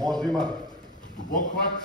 možda ima dubok hvat,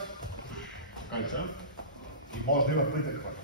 i možda ima plitak hvat.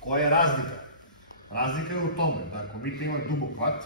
Koja je razlika? Razlika je u tome da ako Mita ima dubok hvat,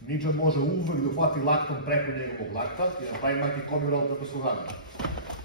Ninja može uvek da uhvati laktom preko njegovog lakta i da pravi maki komi roll kako se uradi.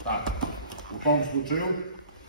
Tako, u tom slučaju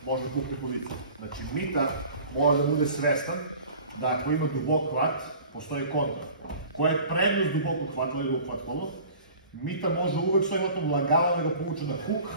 može pukne pozicija. Znači, Mita mora da bude svestan da ako ima dubok hvat, postoji kontra. Koja je prednost dubokog hvata ili uhvat kolo, Mita može uvek svojim hvatom lagano da ga povuče na huk,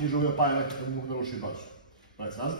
Ninja uvijek paja nekako da mu naruši bazu.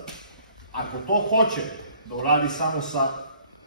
Ako to hoće da uradi samo sa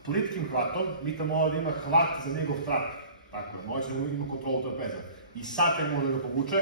plitkim hvatom, Mita mora da ima hvat za njegov trap. Tako je, mora se uvijek ima kontrolu trapeza. I sad te može da ga povuče,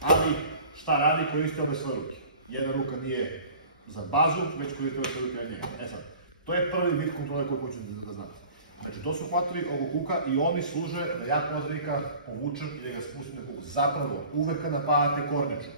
ali šta radi? Koristi obe svoje ruke. Jedna ruka nije za bazu, već koristi obe svoje ruke na njega. E sad, to je prvi vid kontrole koji hoću da znate. Znači, to su hvatovi oko kuka i oni služe da ja pozdranika povučem i da ga spustim na kuk. Zapravo, uvek kad napadate kornjaču,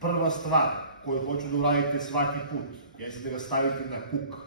prva stvar koju hoću da uradite svaki put, jeste da ga stavite na kuk.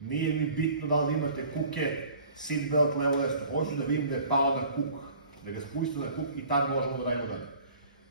Nije mi bitno da li imate kuke, seatbelt, levo, desno. Hoću da vidim da je pao na kuk, da ga spustite na kuk i tad možemo da radimo dalje.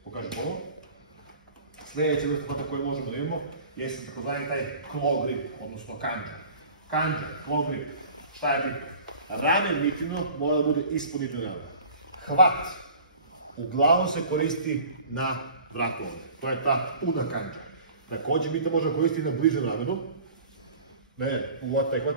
Pokažem ponovo. Sljedeća vrsta hvata koju možemo da imamo jeste takozvani taj claw grip, odnosno kanđa. Kanđa, claw grip. Šta je bitno? Rame Mitino mora da bude ispod Ninja rame. Hvat uglavnom se koristi na vratu ovde. To je ta puna kanđa. Takođe Mita može koristiti na bližem ramenu. Uvati taj hvat,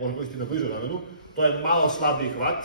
može koristiti na bližem ramenu. To je malo slabiji hvat,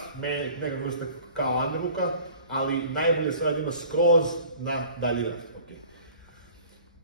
neka vrsta kao underhooka, ali najbolje sve da ima skroz na dalji vrat.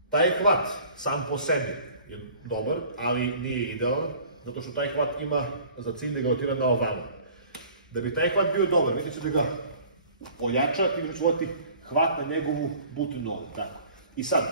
Taj hvat sam po sebi je dobar, ali nije idealan, zato što taj hvat ima za cilj da ga rotira na ovamo. Da bi taj hvat bio dobar, vidite da ga ojača, ti ćeš uvati hvat na njegovu butinu ovdje, tako. I sad,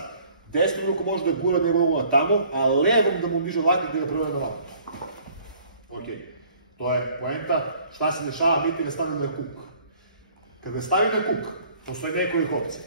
desnom rukom može da gura njegovu na tamo, a levom da mu diže lakat da ga prevede na ovamo. Ok, to je poenta, šta se dešava, Mita ga stavlja na kuk. Kad ga stavi na kuk, postoji nekoliko opcija.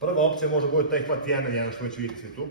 Prva opcija može biti taj hvat 1 na 1, što već vidite tu.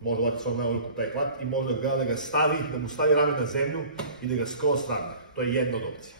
Može uvati svojom levom rukom taj hvat i može da ga stavi, da mu stavi rame na zemlju i da ga skroz ravna. To je jedna od opcija.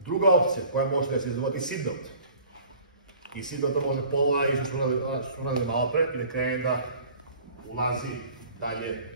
Druga opcija koja može da se izvodi seatbelt. I seatbelta može pola i što smo radili malo pre i da krene da ulazi dalje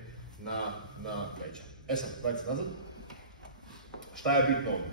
na leđa. E sad, dajte se nazad. Šta je bitno ovdje?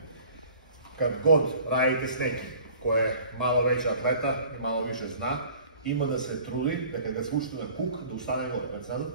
Kad god radite s nekim ko je malo veća atleta i malo više zna, ima da se trudi da kad ga svučite na kuk, da ustane gore. Dajte se nazad.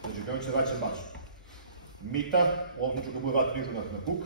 Znači, kako će vraćam bazu. Mita, u ovom slučaju kad bude vratiti Ninja na kuk,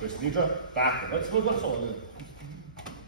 to je Ninja, tako, dajte se bude gledati ovo,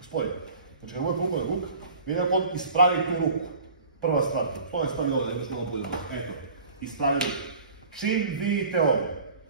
spolje. Znači, kad bude pukao na kuk, vidim kako on ispravi tu ruku. Prva stvar, to je stavi ovdje, da imaš malo bude. Eto, ispravi ruku. Čim vidite ovo,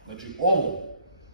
znači ovo,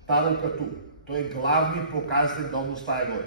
ta ruka tu, to je glavni pokazatelj da on ustaje gore.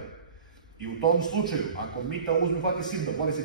I u tom slučaju, ako Mita uzme, hvati seatbelt,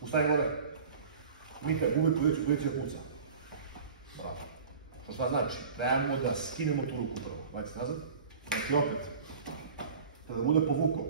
ustaje gore. Mita gubi poziciju, pozicija puca. Bravo. Što šta znači? Trebamo da skinemo tu ruku prvo. Vajte se nazad. Znači opet, kada bude povukao,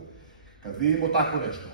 kad vidimo tako nešto,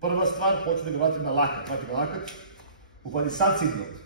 prva stvar, hoću da ga vratim na lakat. Vrati ga lakat, uhvati sad seatbelt.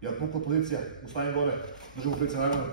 Jer pukla pozicija, ustaje gore, držimo pozicija naravno,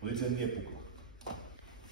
pozicija nije pukla.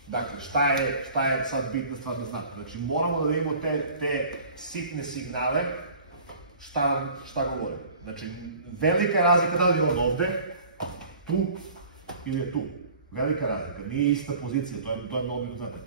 Dakle, šta je sad bitna stvar da znate? Znači, moramo da vidimo te sitne signale šta govore. Znači, velika razlika da li je on ovde, tu ili je tu. Velika razlika, nije ista pozicija, to je mnogo bitno znate.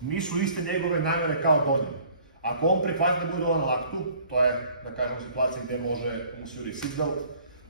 Nisu iste njegove namere kao donjem. Ako on prihvati da bude ovo na laktu, to je, da kažemo, situacija gde može mu se uri seatbelt,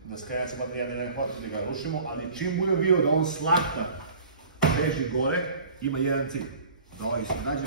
da skrenja se hvati jedan hvat da ga rušimo, ali čim bude bio da on s lakta beži gore, ima jedan cilj, da ovaj se nađe,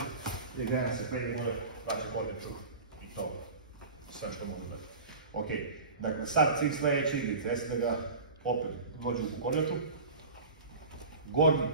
gdje grena se penje gore, vraća kornjaču i to, sve što mogu da. Ok, dakle sad cilj sledeće igrice, jeste da ga opet dođe u kornjaču, gornji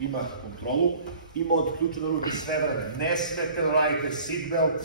ima kontrolu, ima odključene ruke sve vreme, ne smete da radite seatbelt,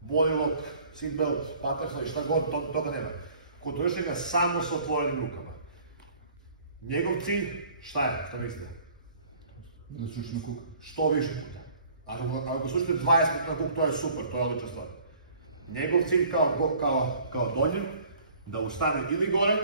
body lock, seatbelt, butterfly, šta god, toga nema. Kontroliše ga samo sa otvorenim rukama. Njegov cilj, šta je, šta mislite? Da slušiš na kuk. Što više puta. Ako slušate 20 puta na kuk, to je super, to je odlična stvar. Njegov cilj kao donji, da ustane ili gore,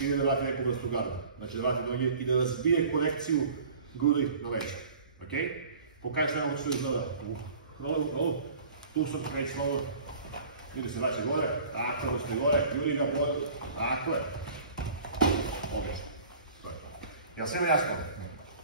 ili da vrati neku vrstu garda. Znači da vrati noge i da razbije konekciju grudi na leđa. Ok? Pokaži što je ovo što izgleda Rolu. Tu sam kreći slovo. Vidi se vraća gore. Tako, da ste gore. Juri ga pod. Tako je. Odlično. Jel sve jasno?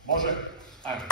Može? Ajmo.